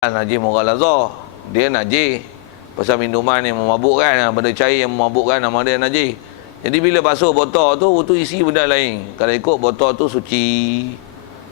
Najis Mughalazah, dia najis pasal minuman yang memabukkan, benda cair yang memabukkan, nama dia najis. Jadi bila basuh botol tu isi benda lain. Kalau ikut botol tu suci.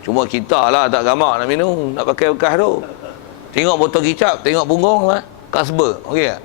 Cuma kita lah tak gamak nak minum, nak pakai bekas tu. Tengok botol kicap, tengok punggung lah, Kasber, okey tak?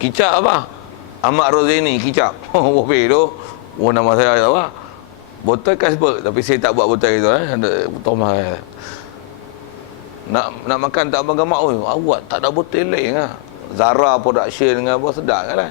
Kicap apa? Ahmad Rozeni kicap. Oh, bobe tu. Oh, nama saya apa? Botol Kasber, tapi saya tak buat botol itu botol mahal. Nak makan tak abang gamak pun, awak tak ada botol lain lah. Zara Production dengan apa sedap kan lah.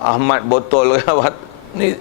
Ahmad botol kan. Ni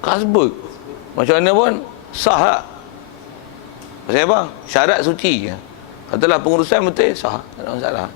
Kasber. Macam mana pun sah tak? Pasal apa? Syarat suci. Katalah pengurusan betul sah, tak ada masalah.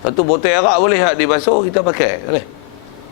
Satu botol arak boleh tak dibasuh, kita pakai? Boleh?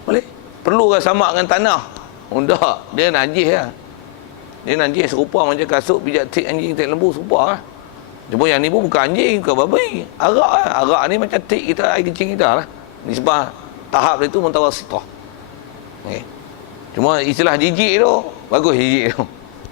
Boleh? Perlu ke sama dengan tanah? Oh, tak. Dia najis lah. Dia najis serupa macam kasut pijak tik anjing, tik lembu, serupa lah. Cuma yang ni pun bukan anjing, bukan babi. Arak lah. Arak ni macam tik kita, air kencing kita lah. Nisbah tahap itu mutawasitah. Okay. Cuma istilah jijik tu, bagus jijik tu.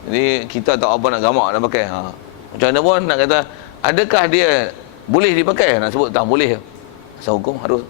Jadi kita tak apa nak gamak nak pakai. Macam mana pun nak kata, adakah dia boleh dipakai? Nak sebut tak boleh. Asal hukum harus.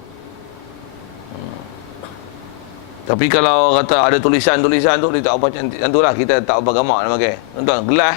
Tapi kalau kata ada tulisan-tulisan tu, dia tak apa macam tu lah. Kita tak apa gamak nak pakai. Tuan-tuan, gelas.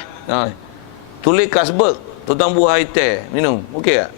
Tulis Kasberg. Tuan buah air teh, minum. Okey tak?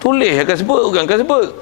Tulis Kasberg, bukan Kasberg.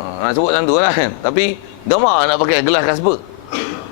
Nak sebut macam tu lah kan. Tapi, gamak nak pakai gelas Kasberg.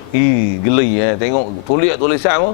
Geli tengok tulis tulisan pun.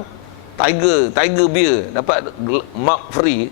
Tiger beer. Dapat mark free.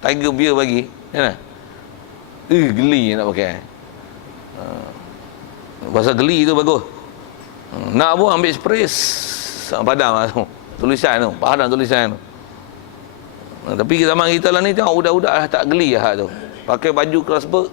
Tiger beer bagi. Kan? Geli nak pakai. Pasal geli tu bagus. Nak pun ambil spray padam lah tu. Tulisan tu. Padam tulisan tu. Tapi zaman kita lah ni tengok budak-budak lah tak geli lah tu. Pakai baju Kasberg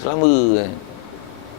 selama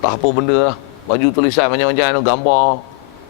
tak apa benda lah. Baju tulisan macam-macam tu, gambar.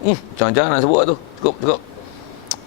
Macam-macam nak sebut tu. Cukup.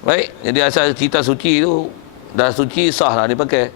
Baik, jadi asal cerita suci tu, dah suci sah lah dipakai.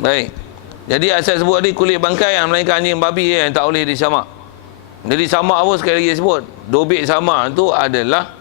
Baik. Jadi asal sebut tadi kulit bangkai yang melainkan anjing babi yang tak boleh disamak. Jadi samak apa sekali lagi sebut? Dobit samak tu adalah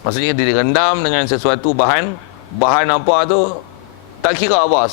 maksudnya direndam dengan sesuatu bahan apa tu tak kira apa,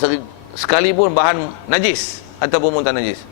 sekalipun bahan najis ataupun muntah najis.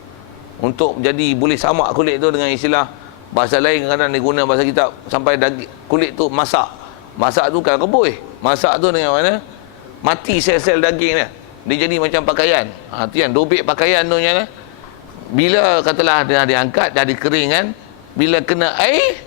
Untuk jadi boleh samak kulit tu dengan istilah bahasa lain kadang-kadang diguna bahasa kitab sampai kulit tu masak tu kan rebus. Masak tu dengan mana? Mati sel-sel daging dia jadi macam pakaian. Tu yang dobit pakaian tu kan. Bila katalah dah diangkat, dah dikeringkan, bila kena air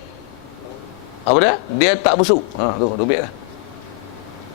apa dah? Dia tak busuk. Tu dobit lah.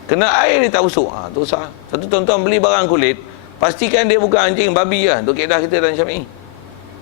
Kena air dia tak busuk. Tu sah. Satu tuan-tuan beli barang kulit, pastikan dia bukan anjing babi lah. Tu kaedah kita dan Syafi'i.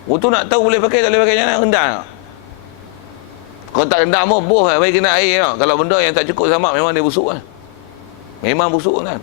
Tu nak tahu boleh pakai tak boleh pakai macam mana? Rendam. Kalau tak rendam pun boh lah, bagi kena air lah. Kalau benda yang tak cukup sama memang dia busuk lah. Memang busuk kan.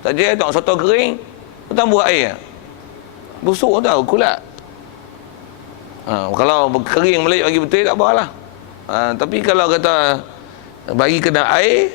Tak je tengok soto kering, tuan buat air. Busuk tau, kulat. Kalau kering Melayu bagi betul tak apalah. Tapi kalau kata bagi kena air,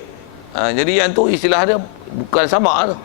jadi yang tu istilah dia bukan samak tu.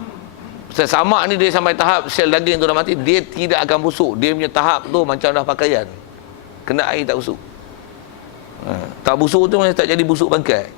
Samak ni dia sampai tahap sel daging tu dah mati, dia tidak akan busuk. Dia punya tahap tu macam dah pakaian. Kena air tak busuk. Tak busuk tu macam tak jadi busuk bangkai.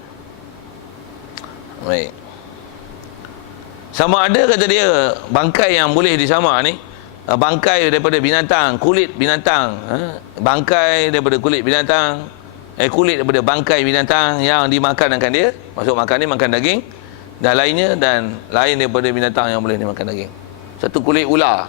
Baik. Sama ada kata dia bangkai yang boleh disamak ni, bangkai daripada binatang, kulit binatang, bangkai daripada kulit binatang, kulit daripada bangkai binatang yang dimakan dia, masuk makan ni makan daging dan lainnya, dan lain daripada binatang yang boleh dimakan daging. Satu kulit ular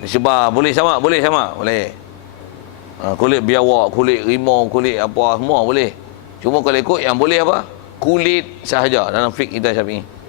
disebar, boleh samak? Boleh samak? Boleh. Kulit biawak, kulit rimau, kulit apa semua boleh. Cuma kalau ikut yang boleh apa? Kulit sahaja dalam fiqh kita Syafi'i.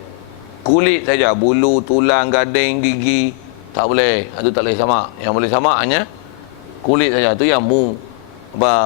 Kulit saja, bulu, tulang, gading, gigi tak boleh. Itu tak boleh samak. Yang boleh samak hanya kulit saja. Tu yang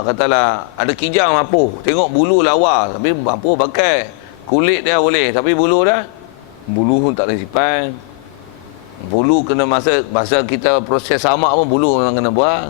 katalah ada kijang mampu. Tengok bulu lawa tapi mampu pakai. Kulit dia boleh tapi bulu pun tak boleh simpan. Bulu kena masa kita proses samak pun bulu memang kena buang.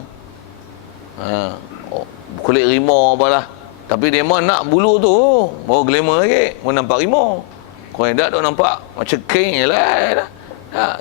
Kulit rimau apalah. Tapi dia memang nak bulu tu baru glamour lagi. Mau nampak rimau. Kau yang tak nampak macam kering je lah.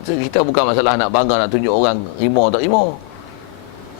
Kita bukan masalah nak bangga nak tunjuk orang rimau tak rimau.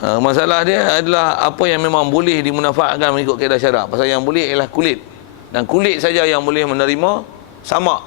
Masalah dia adalah apa yang memang boleh dimanfaatkan mengikut kaedah syarak. Pasal yang boleh ialah kulit. Dan kulit saja yang boleh menerima Samak.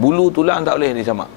Bulu tulang tak boleh disamak.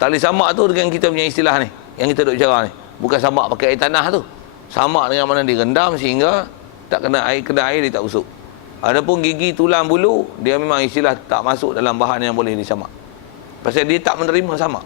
Tak boleh samak tu dengan kita punya istilah ni, yang kita duk bicara ni. Bukan samak pakai air tanah tu. Samak dengan mana direndam sehingga tak kena air dia tak busuk. Adapun gigi, tulang, bulu, dia memang istilah tak masuk dalam bahan yang boleh disamak. Pasal dia tak menerima samak.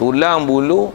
Tulang, bulu,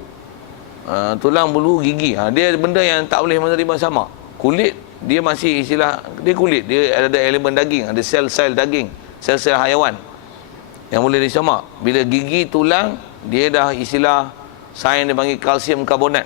gigi. Dia benda yang tak boleh menerima samak. Kulit, dia masih istilah, dia kulit. Dia ada elemen daging, ada sel-sel daging, sel-sel haiwan yang boleh disamak. Bila gigi, tulang, dia dah istilah sains dia panggil kalsium karbonat.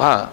Faham?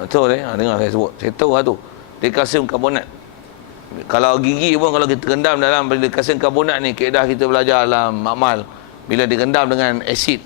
Betul dengar saya sebut. Saya tahu lah tu. Dia kalsium karbonat. Kalau gigi pun kalau kita rendam dalam kalsium karbonat ni, kaedah kita belajar dalam makmal, bila direndam dengan asid.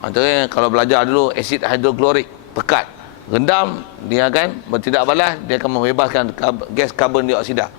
Antara kalau belajar dulu asid hidroklorik pekat. Rendam, dia akan bertindak balas, dia akan membebaskan gas karbon dioksida.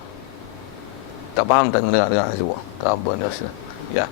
Tak faham tak dengar saya sebut. Karbon dioksida. Ya.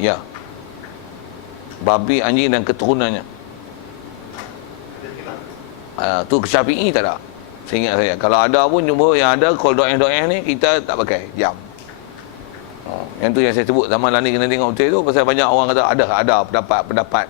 Ya. Babi, anjing dan keturunannya. Tu Syafi'i tak ada. Seingat saya. Kalau ada pun jumpa yang ada kalau do'eh-do'eh ni kita tak pakai. Jam. Yang tu yang saya sebut zaman lah ni kena tengok betul tu, pasal banyak orang kata ada pendapat.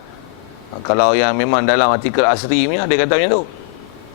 Kalau yang memang dalam artikel Asri ni dia kata macam tu.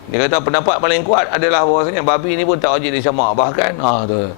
Dia kata pendapat paling kuat adalah bahawasanya babi ni pun tak wajib disamak. Bahkan tu.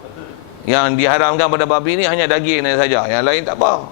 Yang diharamkan pada babi ni hanya daging saja. Yang lain tak apa.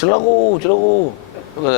Celaru.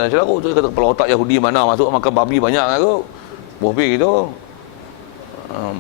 Celaru tu kata kepala otak Yahudi mana masuk makan babi banyak aku. Bohpi gitu.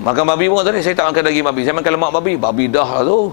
Makan babi pun tadi saya tak makan daging babi. Saya makan lemak babi. Babi dah tu.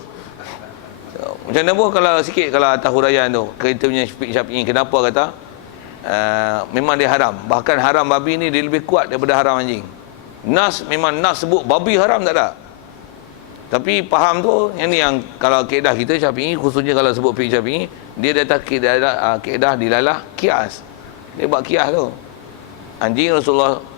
Macam mana pun kalau sikit kalau atas huraian tu, kita punya Syafi'i kenapa kata memang dia haram. Bahkan haram babi ni dia lebih kuat daripada haram anjing. Memang nas sebut babi haram tak ada. Tapi faham tu, yang ni yang kalau kaedah kita Syafi'i, khususnya kalau sebut fiqh Syafi'i, dia datang kaedah dilalah kias. Dia buat kias tu.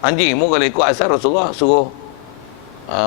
Anjing pun kalau ikut asal Rasulullah suruh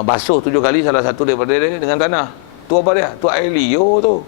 basuh 7 kali salah satu daripada dia dengan tanah. Tu apa dia? Tu air liur tu.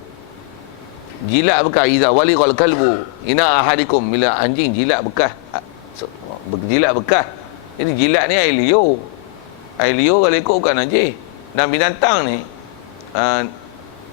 Jilat bekas iza wali qal kalbu ina ahadikum, bila anjing jilat bekas jadi jilat ni air liur. Air liur kalau ikut bukan najis. Dan binatang ni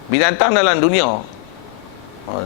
binatang dalam dunia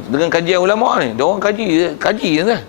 dengan kajian ulama ni, dia orang kaji kan.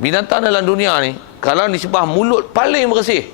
Binatang dalam dunia ni kalau disebah mulut paling bersih.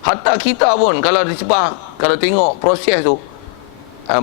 Hatta kita pun kalau disebah, kalau tengok proses tu,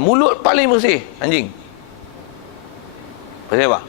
mulut paling bersih anjing. Pasal apa?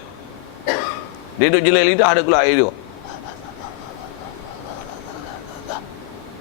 Dia duduk jelai lidah, ada keluar air liur.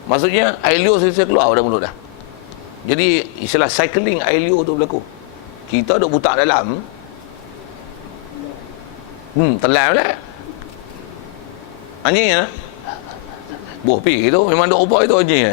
Maksudnya air liur selesai keluar pada mulut dah. Jadi istilah cycling air liur tu berlaku. Kita duduk butak dalam, telan pula anjing ya. Buah pi itu memang duk ubah itu anjing.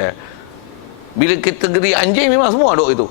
Bila kategori anjing memang semua duk itu.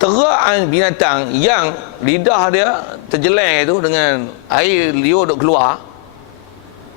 Terak binatang yang lidah dia terjeleng itu dengan air liur duk keluar,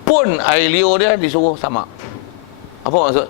pun air liur dia disuruh sama. Apa maksud?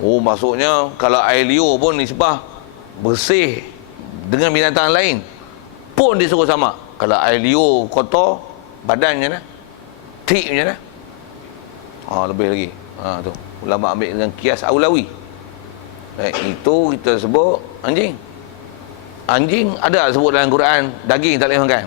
Maksudnya kalau air liur pun nisbah bersih dengan binatang lain, pun disuruh sama. Kalau air liur kotor, badannya dah tik macam mana? Lebih lagi. Tu ulama ambil dengan kias aulawi. Itu kita sebut anjing. Anjing ada sebut dalam Quran daging tak boleh makan.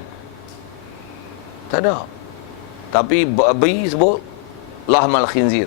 Tak ada. Tapi babi sebut lahmal khinzir.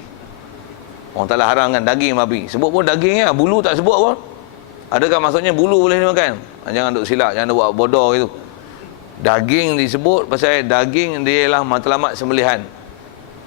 Orang Ta'ala haramkan daging babi. Sebut pun dagingnya, bulu tak sebut pun. Adakah maksudnya bulu boleh dimakan? Jangan duk silap, jangan duk buat bodoh itu. Daging disebut pasal daging dia ialah matlamat sembelihan.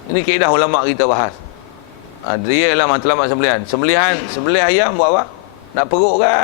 Ini kaedah ulama kita bahas. Dia ialah matlamat sembelihan. Sembelih ayam buat apa? Nak perut ke?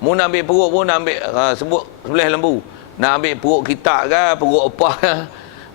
Mu nak ambil perut pun nak ambil sebut sembelih lembu. Nak ambil perut kita ke, perut opah ke?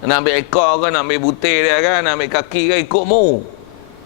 Nak ambil ekor ke, nak ambil butir dia ke, nak ambil kaki ke, ikut mu.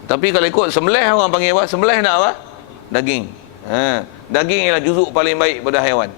Tapi kalau ikut sembelih, orang panggil apa? Sembelih nak apa? Daging. Daging ialah juzuk paling baik pada haiwan.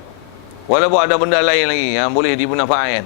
Walaupun ada benda lain lagi yang boleh dimanfaatkan,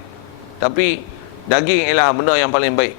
tapi daging ialah benda yang paling baik.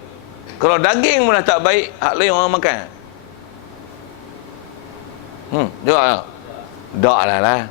Kalau daging pun dah tak baik, hak lain orang makan. Tak lah.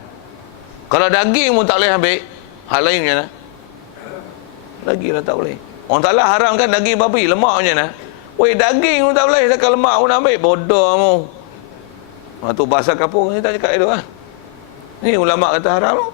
Kalau daging pun tak boleh ambil, hal lain macam mana? Lagi lah tak boleh. Orang Ta'ala haramkan daging babi, lemak macam mana? Weh, daging pun tak boleh, takkan lemak pun nak ambil. Bodoh kamu. Tu bahasa kapur ni tak cakap itu lah. Ni ulama kata haram tu.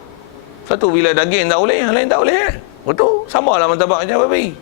Satu bila daging tak boleh, yang lain tak boleh. Betul. Sama lah martabak macam babi.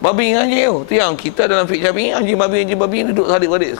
Babi dengan anjing tu. Tu yang kita dalam fiqh Syafi'i, anjing babi duduk sadik-sadik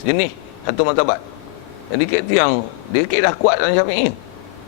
sejenis. Satu martabat. Jadi tu yang dia dah kuat dalam Syafi'i.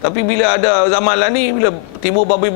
Tapi bila ada zaman lah ni, bila timbul babi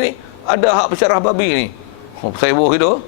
ni, ada hak pensyarah babi ni. Saya buh gitu.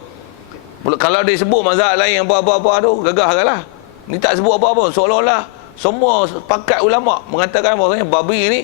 Kalau dia sebut mazhab lain apa-apa tu, gagah lah. Ni tak sebut apa-apa. Seolah-olah semua sepakat ulama mengatakan bahawasanya babi ni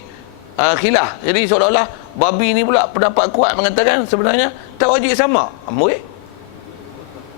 khilaf. Jadi seolah-olah babi ni pula pendapat kuat mengatakan sebenarnya tak wajib sama. Amboi.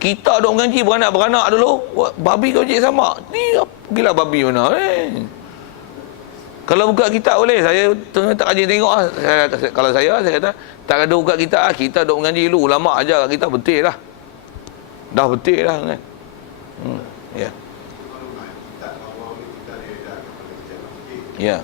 Kita duk mengaji beranak-beranak dulu, babi kau wajib sama. Ni gila babi mana Kalau buka kitab boleh. Saya tak rajin tengok lah. Kalau saya kata tak ada buka kitab lah. Kita duk mengaji dulu, ulama ajar kat kita betul lah. Dah betul lah kan. Ya. Ya.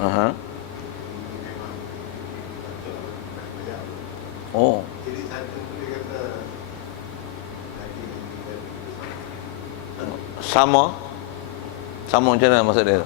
Aha. Oh. Sama macam mana maksud dia?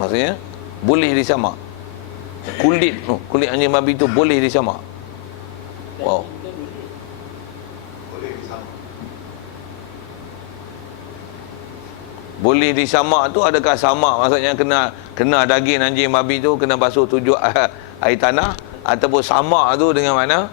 Maksudnya boleh disama. Kulit anjing babi tu boleh disama. Wow. Boleh disama tu adakah sama maksudnya kena daging anjing babi tu kena basuh 7 air tanah, ataupun sama tu dengan mana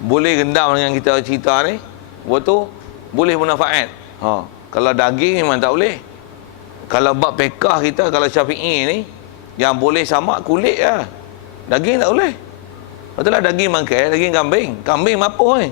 boleh rendam dengan kita cerita ni, betul boleh bermanfaat. Kalau daging memang tak boleh. Kalau bab fiqh kita, kalau Syafi'i ni yang boleh sama kulit lah. Daging tak boleh. Betul lah, daging mangkai, daging kambing apa ni?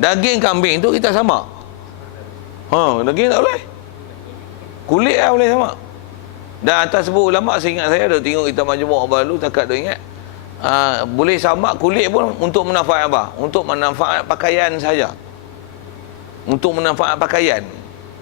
Daging kambing tu kita sama. Daging tak boleh. Kulit lah boleh sama. Dan atas sebut ulama, saya ingat saya ada tengok kita majmuk baru, takat tu ingat boleh sama kulit pun untuk manfaat apa? Untuk manfaat pakaian saja. Untuk manfaat pakaian.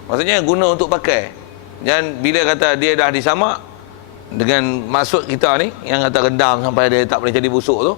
Maksudnya guna untuk pakai. Dan bila kata dia dah disamak dengan maksud kita ni yang kata rendam sampai dia tak boleh jadi busuk tu,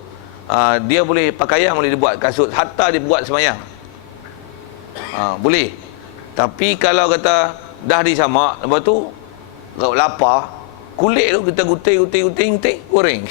dia boleh pakaian, boleh dibuat kasut, hatta dibuat semayang. Boleh. Tapi kalau kata dah disamak, lepas tu lapar, kulit tu kita guting, goreng.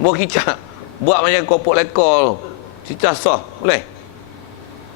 Buat kicap. Buat macam kopok lekor tu. Cicah sah. Boleh?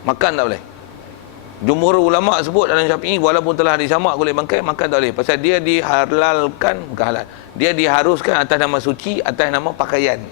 Makan tak boleh. Jumhur ulama sebut dalam Syafi'i, walaupun telah disamak kulit bangkai, makan tak boleh. Pasal dia dihalalkan, bukan halal. Dia diharuskan atas nama suci, atas nama pakaian.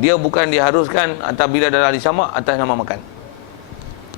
Dia bukan diharuskan atas bila dah disamak, atas nama makan.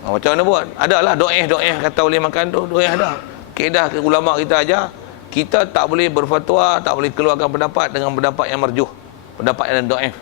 Macam mana buat? Adalah do'eh kata boleh makan tu, do'eh ada. Kaedah ulama kita ajar, kita tak boleh berfatwa, tak boleh keluarkan pendapat dengan pendapat yang marjuh, pendapat yang do'eh.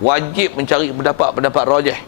Wajib mencari pendapat rajih,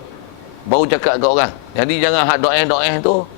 baru cakap kat orang. Jadi jangan hak do'eh tu,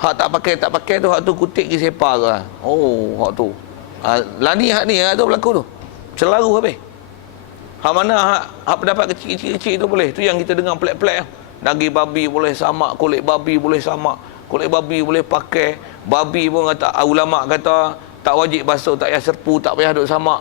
hak tak pakai tu, hak tu kutik ke sepa ke. Hak tu. Lani hak ni, hak tu berlaku tu. Celaru habis. Hak mana hak pendapat kecil tu boleh. Tu yang kita dengar pelik-pelik. Daging babi boleh samak, kulit babi boleh samak, kulit babi boleh pakai. Babi pun kata, ulama kata tak wajib basuh, tak payah serpu, tak payah duk samak.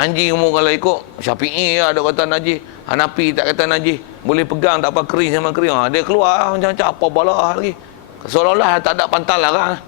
Anjing pun kalau ikut Syafi'i ada kata najis, Hanafi tak kata najis, boleh pegang tak apa, kering sama kering. Dia keluar macam-macam apa balah lagi. Seolah-olah tak ada pantalarang.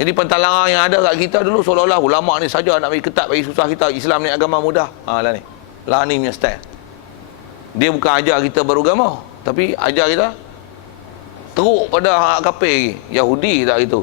Jadi pantalarang yang ada kat kita dulu seolah-olah ulama ni saja nak bagi ketat, bagi susah kita. Islam ni agama mudah. Lah ni punya style. Dia bukan ajar kita beragama, tapi ajar kita teruk pada hak kafir lagi. Yahudi tak gitu.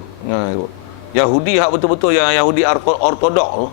Yahudi hak betul-betul yang Yahudi ortodok tu,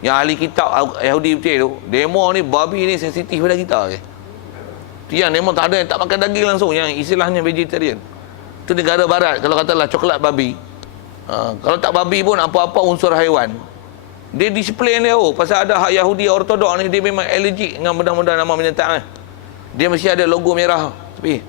yang ahli kitab Yahudi betul tu, demo ni babi ni sensitif pada kita ke. Tu yang demo tak ada yang tak makan daging langsung, yang istilahnya vegetarian. Tu negara barat, kalau katalah coklat babi. Kalau tak babi pun apa-apa unsur haiwan. Dia disiplin dia pasal ada hak Yahudi ortodok ni, dia memang allergic dengan benda-benda nama binatang. Dia mesti ada logo merah tepi.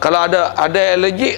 Kalau ada allergic,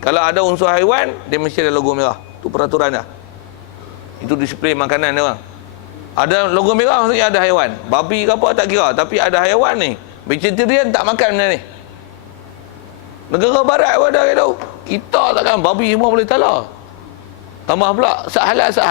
kalau ada unsur haiwan, dia mesti ada logo merah. Itu peraturan dah. Itu disiplin makanan dia orang. Ada logo merah maksudnya ada haiwan. Babi ke apa tak kira, tapi ada haiwan ni. Vegetarian tak makan benda ni. Negara barat pun ada gitu. Kita takkan babi semua boleh talar. Tambah pula sak halal sak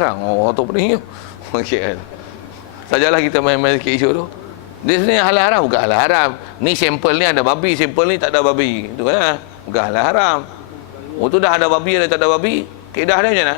haram. Tu pening. Okey kan. Sajalah kita main-main sikit isu tu. Dia sebenarnya halal haram, bukan halal haram. Ni sampel ni ada babi, sampel ni tak ada babi. Itu kan? Bukan halal haram. Oh tu dah ada babi, ada tak ada babi. Kaedah dia macam mana?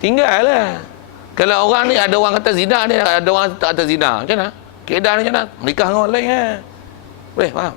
Tinggal lah. Kalau orang ni ada orang kata zina, dia ada orang tak kata zina. Macam mana? Kaedah dia macam mana? Menikah dengan orang lain kan? Boleh, faham?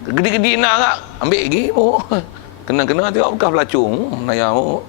Gedi-gedi nak tak? Ambil lagi. Oh. Kena-kena tengok bekas pelacung. Naya oh.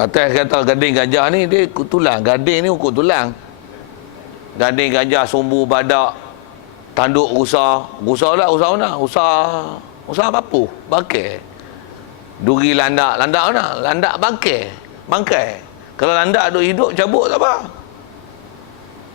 Atas kata gading gajah ni dia tulang. Gading ni ukur tulang. Gading gajah, sumbu badak, tanduk rusa. Rusa lah, rusa mana? Rusa apa? Bangkai. Duri landak. Landak mana? Landak bangkai. Kalau landak duk hidup, cabut tak apa.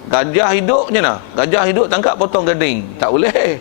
Gajah hidup macam mana? Gajah hidup tangkap potong gading. Tak boleh.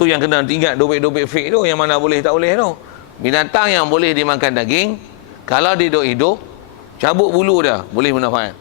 Tu yang kena ingat dobek-dobek fake tu. Yang mana boleh tak boleh tu. Binatang yang boleh dimakan daging, kalau dia hidup, cabut bulu dia, boleh manfaat.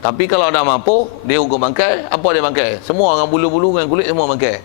Tapi kalau dah mampu, dia hukum bangkai. Apa dia bangkai? Semua dengan bulu-bulu dengan kulit semua bangkai.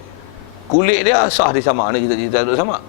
Kulit dia sah dia sama. Ni kita duduk sama.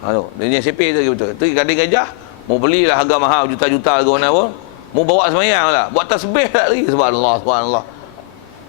Dia punya sepih tu betul. Tu gading gajah, mau belilah harga mahal juta-juta harga mana pun. Mau bawa semayang lah. Buat tasbih tak lagi. Subhanallah.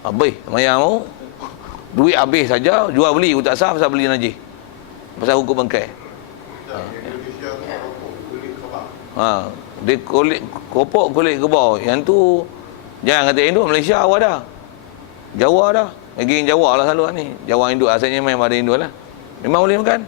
Habis semayang mau. Duit habis saja, jual beli. Aku tak sah pasal beli najis. Pasal hukum bangkai. Dia kulit kopok, kulit kebau. Yang tu jangan kata Induk, Malaysia awak dah. Jawa dah. Daging Jawa lah selalu ni. Jawa Induk asalnya memang ada Induk lah. Memang boleh makan.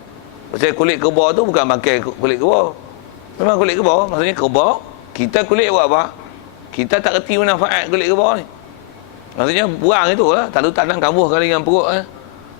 Pasal kulit kebau tu bukan pakai kulit kebau. Memang kulit kebau. Maksudnya kebau, kita kulit buat apa? Kita tak kerti manfaat kulit kebau ni. Maksudnya buang itu lah. Tak tanam kambuh kali dengan perut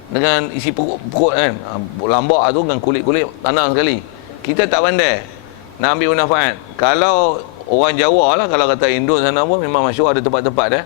dengan isi perut kan. Lambak tu dengan kulit-kulit tanam sekali. Kita tak pandai nak ambil manfaat. Kalau orang Jawa lah, kalau kata Indon sana pun memang masyhur ada tempat-tempat dah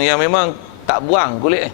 yang memang tak buang kulit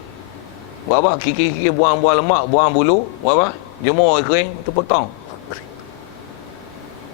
buat apa? Kiki-kiki buang-buang lemak, buang bulu, buat apa? Jemur kering, tu potong.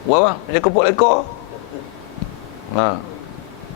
Buat apa? Macam kepuk lekor.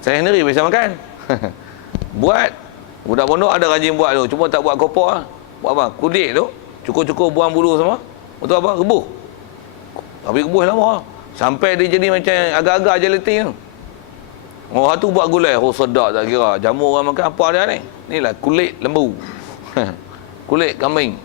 Saya sendiri biasa makan. Buat. Budak pondok ada rajin buat tu, cuma tak buat kopok lah. Buat apa? Kulit tu, cukup-cukup buang bulu semua. Betul apa? Rebus. Tapi rebus lama. Sampai dia jadi macam agak-agak gelatin tu. Orang tu buat gulai. Oh sedap tak kira. Jamu orang makan apa dia ni? Inilah kulit lembu. Kulit kambing.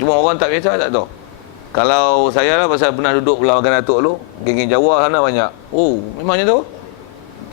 Cuma orang tak biasa tak tahu. Kalau saya lah pasal pernah duduk belah makan datuk dulu. Geng-geng Jawa sana banyak. Oh memang macam tu.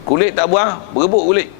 Kulit tak buang. Berebut kulit.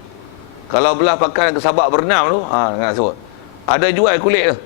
Kalau belah pakai sabak berenam tu. Dengar sebut. Ada jual kulit tu.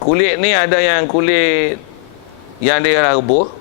Kulit ni ada yang kulit yang dia dah rebus.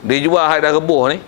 Dia jual hak dah rebus ni.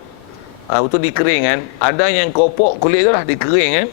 Betul dikering kan. Ada yang kopok kulit tu lah dikering kan.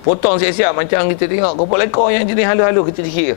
Potong siap-siap macam kita tengok kopok lekor yang jenis halus-halus kecil-kecil.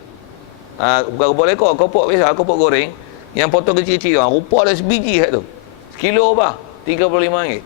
Bukan kopok lekor, kopok biasa, kopok goreng. Yang potong kecil-kecil tu. Rupa ada sebiji hak tu. Sekilo apa? RM35.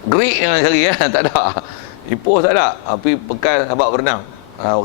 Gerik jangan cari ya. Tak ada. Ipoh tak ada. Tapi pekan sabak berenang.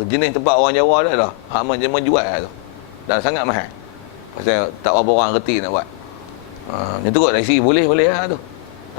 Jenis tempat orang Jawa dah. Macam jual tu. Dan sangat mahal. Pasal tak berapa orang kerti nak buat. Macam tu kot dari segi boleh lah tu.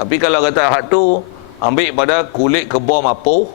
Tapi kalau kata hak tu ambil pada kulit kebau mapuh,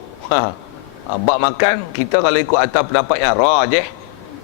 bak makan kita kalau ikut atas pendapat yang rajih,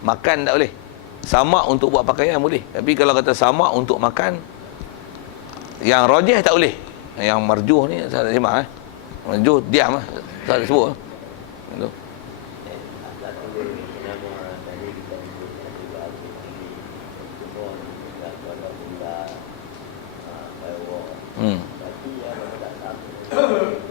makan tak boleh. Samak untuk buat pakaian boleh. Tapi kalau kata samak untuk makan, yang rajih tak boleh. Yang marjuh ni saya tak simak Marjuh diam lah. Tak sebut tu.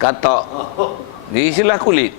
Katak. Dia istilah kulit.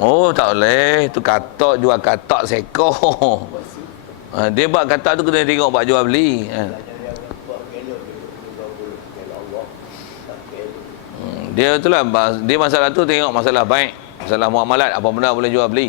Oh tak boleh. Tu katak jual katak sekor. Dia buat katak tu kena tengok buat jual beli. Dia itulah dia masalah tu tengok masalah baik, masalah muamalat apa benda boleh jual beli.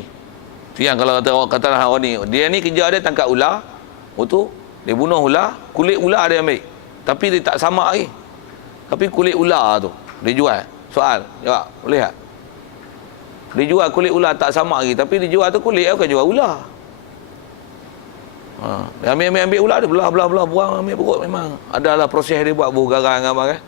Tu yang kalau kata orang ni, dia ni kerja dia tangkap ular. Tu dia bunuh ular, kulit ular dia ambil. Tapi dia tak sama lagi. Tapi kulit ular tu dia jual. Soal, jawab, boleh tak? Dia jual kulit ular tak sama lagi, tapi dia jual tu kulit bukan jual ular. Dia ambil ular dia belah buang ambil perut memang. Adalah proses dia buat buh garang apa kan.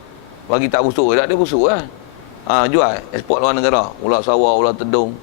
Bagi tak busuk tak dia busuk kan. Jual, ekspor luar negara. Ular sawah, ular tedung.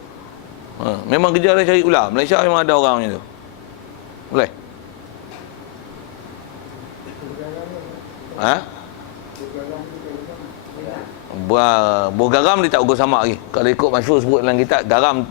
Memang kerja dia cari ular. Malaysia memang ada orang macam tu. Boleh? Buah garam dia tak ukur samak lagi. Kalau ikut masyhur sebut dalam kitab, garam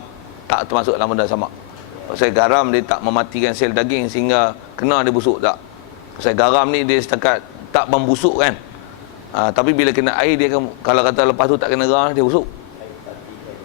tak termasuk dalam benda samak. Pasal garam dia tak mematikan sel daging sehingga kena dia busuk, tak. Pasal garam ni dia setakat tak membusuk kan. Tapi bila kena air dia akan, kalau kata lepas tu tak kena garam dia busuk.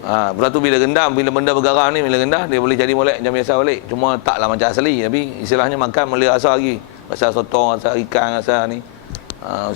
Lepas tu bila rendam, bila benda bergaram ni, bila rendah dia boleh jadi molek macam biasa balik. Cuma taklah macam asli, tapi istilahnya makan boleh rasa lagi. Rasa sotong, rasa ikan, rasa ni.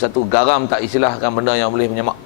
Satu garam tak istilahkan benda yang boleh menyemak.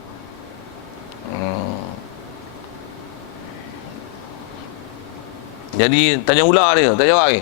Jadi tanya ular dia, tak jawab lagi.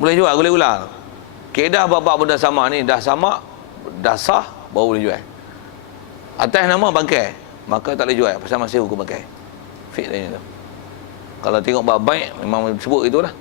Boleh jual, boleh ular. Kaedah bab benda sama ni, dah sama, dah sah, baru boleh jual. Atas nama bangkai, maka tak boleh jual, pasal masih hukum bangkai. Fik dia tu. Kalau tengok bab baik, memang sebut itulah.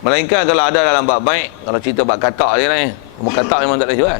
Melainkan kalau ada dalam bab baik, kalau cerita bab katak je lah. Cuma katak memang tak boleh jual.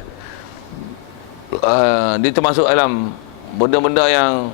Dia termasuk dalam benda-benda yang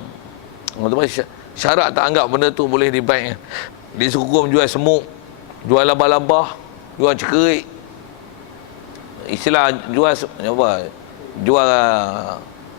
syarat tak anggap benda tu boleh dibaik. Dia hukum jual semut, jual labah-labah, jual cekerik. Istilah jual apa?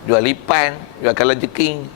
Jual lipan, jual kalajeking.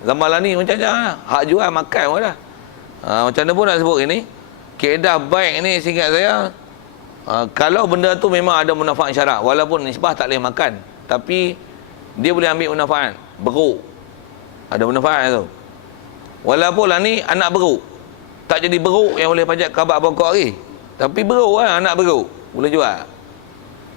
Zaman lah ni macam mana? Hak jual makan pun dah. Macam mana pun nak sebut ini. Kaedah baik ni seingat saya, kalau benda tu memang ada manfaat syarak, walaupun nisbah tak boleh makan, tapi dia boleh ambil manfaat. Beruk, ada manfaat tu. Walaupun lah ni anak beruk, tak jadi beruk yang boleh pajak kabat pokok lagi, tapi beruk lah, anak beruk boleh jual.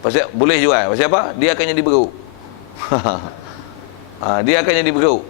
Pasal boleh jual, pasal apa? Dia akan jadi beruk. Dia akan jadi beruk.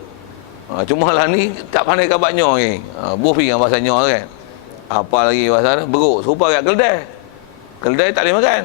Cuma lah ni tak pandai kabatnya ni. Buh pergi dengan bahasa nyo kan. Apa lagi bahasa beruk, serupa kat keledai. Keledai tak boleh makan,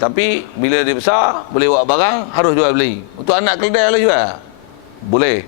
tapi bila dia besar, boleh buat barang, harus jual beli. Untuk anak keledai boleh jual? Boleh.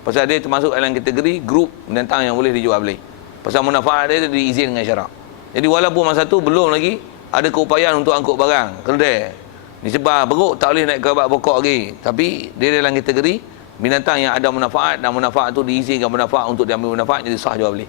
Pasal dia termasuk dalam kategori grup binatang yang boleh dijual beli. Pasal manfaat dia diizin dengan syarak. Jadi walaupun masa tu belum lagi ada keupayaan untuk angkut barang, keledai. Disebab beruk tak boleh naik ke bab pokok lagi. Tapi dia dalam kategori binatang yang ada manfaat, dan manfaat tu diizinkan manfaat untuk diambil manfaat, jadi sah jual beli.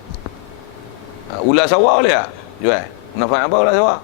Ular sawah boleh tak jual? Manfaat apa ular sawah?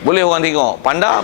Boleh orang tengok. Panda,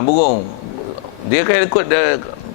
burung. Dia kan ikut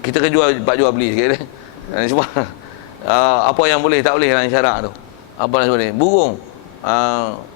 kita kan jual beli sikit dia. Sebab apa yang boleh tak boleh dalam syarak tu. Apa yang boleh? Burung.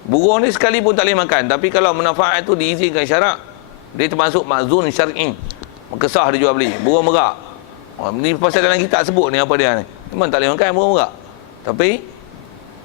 Burung ni sekali pun tak boleh makan, tapi kalau manfaat tu diizinkan syarak, dia termasuk mazun syar'i. Maka sah dia jual beli. Burung merak. Ni pasal dalam kitab sebut ni apa dia ni. Memang tak boleh makan burung merak, tapi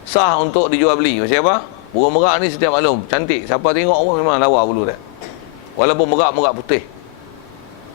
sah untuk dijual beli. Pasal apa? Burung merak ni setiap maklum cantik, siapa tengok pun memang lawa bulu dia. Walaupun merak putih,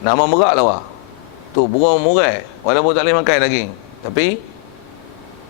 nama merak lawa. Tu burung murai, walaupun tak boleh makan daging, tapi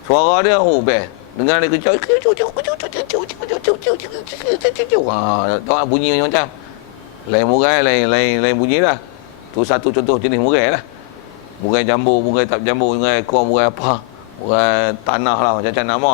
suara dia best. Dengar dia kecau, tahu bunyi macam lain murai, lain bunyi dah. Tu satu contoh jenis murai lah. Murai jambu, murai tak jambu, murai ekor, murai apa, murai tanah lah, macam-macam nama.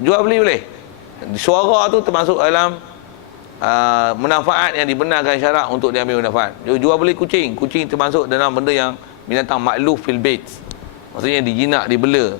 Jual beli boleh. Suara tu termasuk dalam manfaat yang dibenarkan syarak untuk diambil manfaat. Jual beli kucing termasuk dalam benda yang binatang makluf fil bait. Maksudnya dijinak, dibela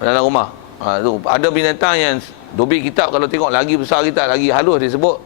dalam rumah. Tu ada binatang yang dobit kitab, kalau tengok lagi besar kitab, lagi halus dia sebut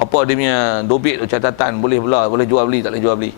apa dia punya dobit tu, catatan boleh belah, boleh jual beli, tak boleh jual beli.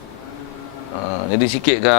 Jadi sikit ke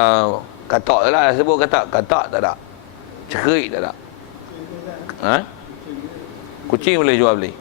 katak je lah sebut katak tak ada. Cekerik tak ada. Kucing boleh jual beli.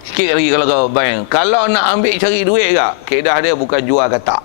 Sikit lagi kalau kau bayang, kalau nak ambil cari duit ke, kaedah dia bukan jual katak.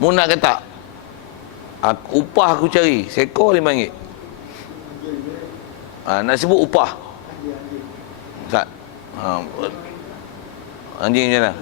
Mu nak katak, upah aku cari seekor RM5. Nak sebut upah Ustaz. Anjing macam mana?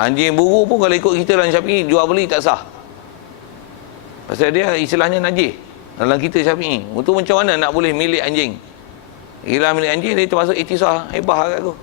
Anjing buru pun kalau ikut kita dalam Syafi'i, jual beli tak sah. Pasal dia istilahnya najis dalam kita Syafi'i. Itu macam mana nak boleh milik anjing? Gila milik anjing, dia termasuk ikhtisar hebah kat aku.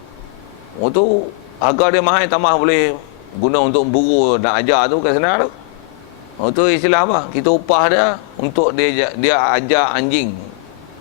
Itu harga dia mahal, tambah boleh guna untuk buru nak ajar tu, bukan senang tu. Itu istilah apa? Kita upah dia untuk dia ajar anjing.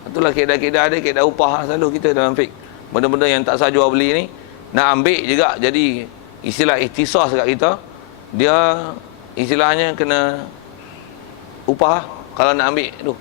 Itulah kaedah-kaedah dia, kaedah upah selalu kita dalam fiqh. Benda-benda yang tak sah jual beli ni nak ambil juga jadi istilah ikhtisas kat kita, dia istilahnya kena upah kalau nak ambil tu.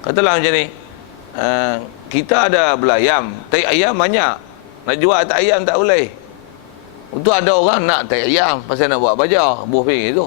Katalah macam ni, kita ada belayam, tai ayam banyak, nak jual tai ayam tak boleh. Untuk ada orang nak tai ayam pasal nak buat baja, buah ping tu.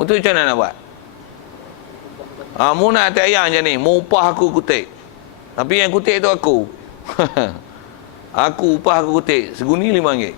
Untuk macam mana nak buat? Mu nak tai ayam macam ni, mu upah aku kutik. Tapi yang kutik tu aku. Aku upah aku kutik seguni RM5.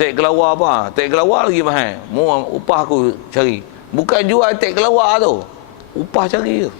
Tek kelawar apa? Tek kelawar lagi mahal. Mu upah aku cari. Bukan jual tek kelawar tu. Upah cari tu.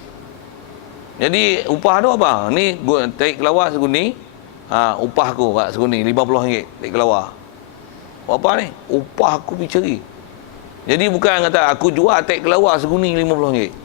Jadi upah tu apa? Ni tek kelawar seguni. Upah aku seguni RM50 tek kelawar. Apa ni? Upah aku pergi cari. Jadi bukan kata aku jual tek kelawar seguni RM50.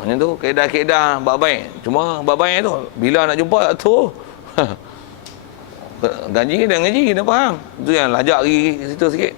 Macam tu, kaedah-kaedah baik-baik. Cuma baik-baik tu, bila nak jumpa tu gaji dan ngaji, dah faham. Itu yang lajak lagi situ sikit.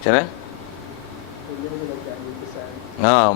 Macam mana?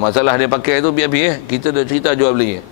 Masalah dia pakai tu biar-biar kita dah cerita jual beli.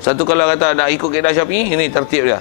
Satu kalau kata nak ikut kaedah Syafi'i, ini tertib dia.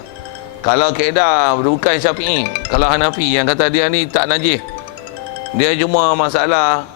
Kalau kaedah bukan Syafi'i, kalau Hanafi yang kata dia ni tak najis, dia cuma masalah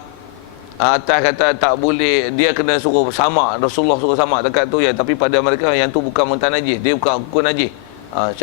atas kata tak boleh, dia kena suruh sama, Rasulullah suruh sama dekat tu ya, tapi pada mereka yang tu bukan mentah najis, dia bukan hukum najis.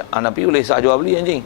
Hanafi boleh sah jual beli anjing.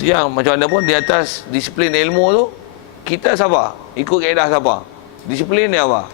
Tu yang macam mana pun di atas disiplin ilmu tu kita sabar, ikut kaedah sabar. Disiplin dia apa?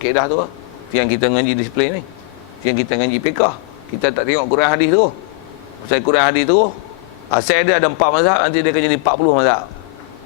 Kaedah tu lah. Yang kita ngaji disiplin ni. Yang kita ngaji fiqh, kita tak tengok Quran hadis tu. Pasal Quran hadis tu asal dia ada 4 mazhab, nanti dia akan jadi 40 mazhab.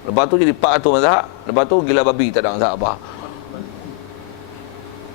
Lepas tu jadi 400 mazhab, lepas tu gila babi, tak ada mazhab apa.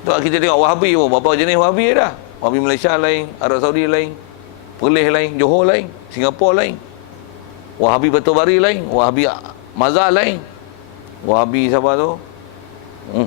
Tu kita tengok Wahabi pun, berapa jenis Wahabi dah. Wahabi Malaysia lain, Arab Saudi lain, Perlis lain, Johor lain, Singapura lain. Wahabi Batu Bari lain, Wahabi Mazhar lain. Wahabi siapa tu?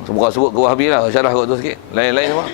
Sebut ke Wahabi lah, syarah kot tu sikit. Lain-lain semua.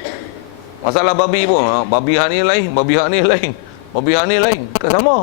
Masalah babi pun, babi hak ni lain, babi hak ni lain, babi hak ni lain. Kan sama.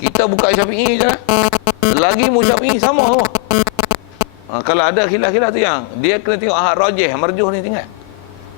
Kita buka Syafi'i je lah. Lagi mu Syafi'i sama semua. Kalau ada khilaf-khilaf tu yang dia kena tengok ahad rajih, marjuh ni tinggal.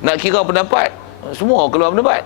Nak kira pendapat, semua keluar pendapat.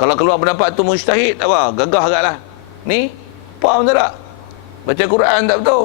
Kalau keluar pendapat tu mujtahid, tak apa, gagah agaklah. Ni, faham tak? Baca Quran tak betul.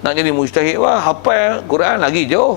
Nak jadi mujtahid, hafal Quran lagi jauh.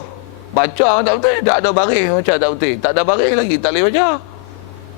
Baca tak betul, tak ada baris macam tak betul. Tak ada baris lagi, tak boleh baca.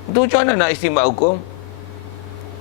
Itu macam mana nak istimbat hukum?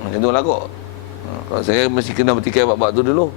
Macam tu lah kot. Kalau saya mesti kena bertikai bab-bab tu dulu.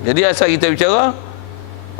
Jadi asal kita bicara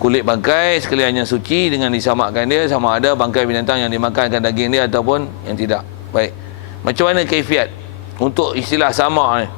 kulit bangkai sekaliannya suci dengan disamakan dia sama ada bangkai binatang yang dimakankan daging dia ataupun yang tidak. Baik. Macam mana kaifiat untuk istilah sama ni?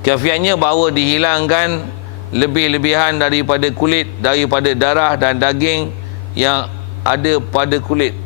Kaifiatnya bahawa dihilangkan lebih-lebihan daripada kulit, daripada darah dan daging yang ada pada kulit.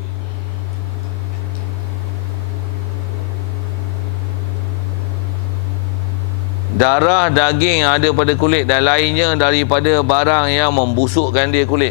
Darah, daging yang ada pada kulit dan lainnya daripada barang yang membusukkan dia kulit.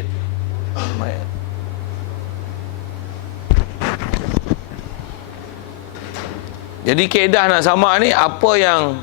Jadi kaedah nak sama ni, apa yang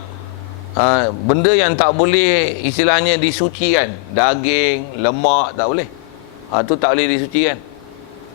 benda yang tak boleh istilahnya disucikan, daging, lemak tak boleh. Tu tak boleh disucikan.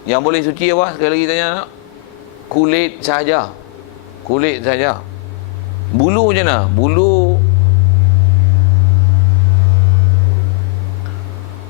Yang boleh suci apa? Sekali lagi tanya nak. Kulit saja. Kulit saja. Bulu macam mana?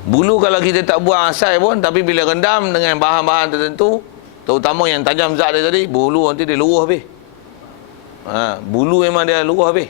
Bulu kalau kita tak buang asal pun, tapi bila rendam dengan bahan-bahan tertentu, terutama yang tajam zat dia tadi, bulu nanti dia luruh habis. Bulu memang dia luruh habis.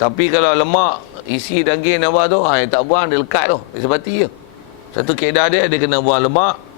Tapi kalau lemak isi daging apa tu, tak buang, dia lekat tu, dia sebati je. Satu kaedah dia kena buang lemak,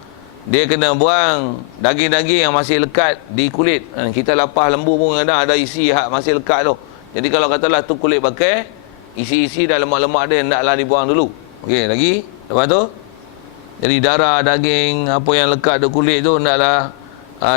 dia kena buang daging-daging yang masih lekat di kulit. Kita lapah lembu pun kadang ada isi hak masih lekat tu. Jadi kalau katalah tu kulit pakai, isi-isi dan lemak-lemak dia hendaklah dibuang dulu. Okey, lagi. Lepas tu, jadi darah, daging, apa yang lekat di kulit tu hendaklah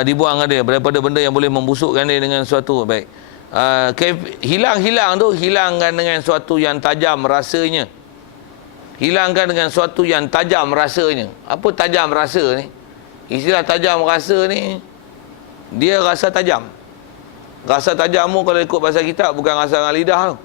dibuang dia daripada benda yang boleh membusukkan dia dengan sesuatu. Baik. Hilang-hilang tu, hilangkan dengan sesuatu yang tajam rasanya. Hilangkan dengan sesuatu yang tajam rasanya. Apa tajam rasa ni? Istilah tajam rasa ni, dia rasa tajam. Rasa tajammu kalau ikut bahasa kitab bukan rasa dengan lidah tu.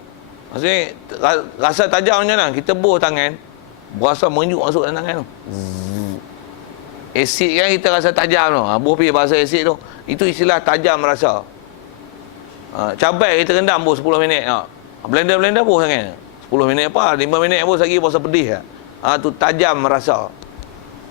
Maksudnya rasa tajam macam mana? Kita buh tangan, berasa menyuk masuk dalam tangan tu. Asid kan kita rasa tajam tu. Buh pergi bahasa asid tu. Itu istilah tajam rasa. Cabai kita rendam buh 10 minit. Blender buh sangat. 10 minit apa? 5 minit buh lagi rasa pedih. Tu tajam rasa.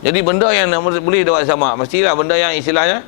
Jadi benda yang boleh buat sama. Mestilah benda yang istilahnya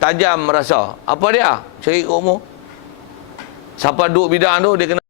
tajam rasa. Apa dia? Cari umur. Siapa duduk bidang tu dia kena